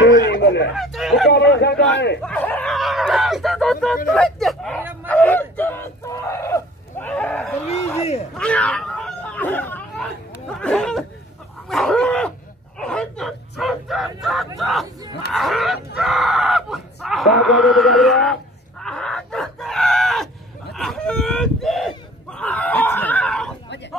मुकाबला चलता है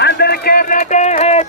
अंदर के रहते हैं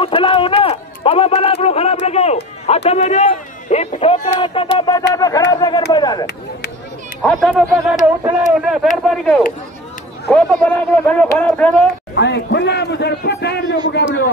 उछला ना बाबा मलाखरो खराब लगे हाथ में एक छोटा टका मैदान में खराब लगे मैदान हाथ में पकड़े उछला उन्हें मेहरबानी करो को तो मलाखरो खराब थे गुलाम हुसैन पठान जो मुकाबलो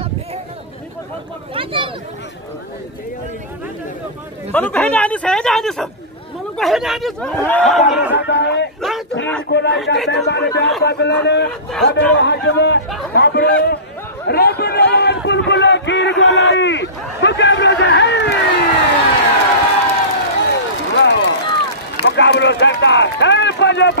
मुकाबलो करता है पंजाब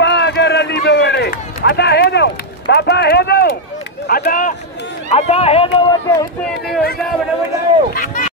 रैली में वेड़े अदा है दो बाबा है दो अदा है दो हिंदी हिंदी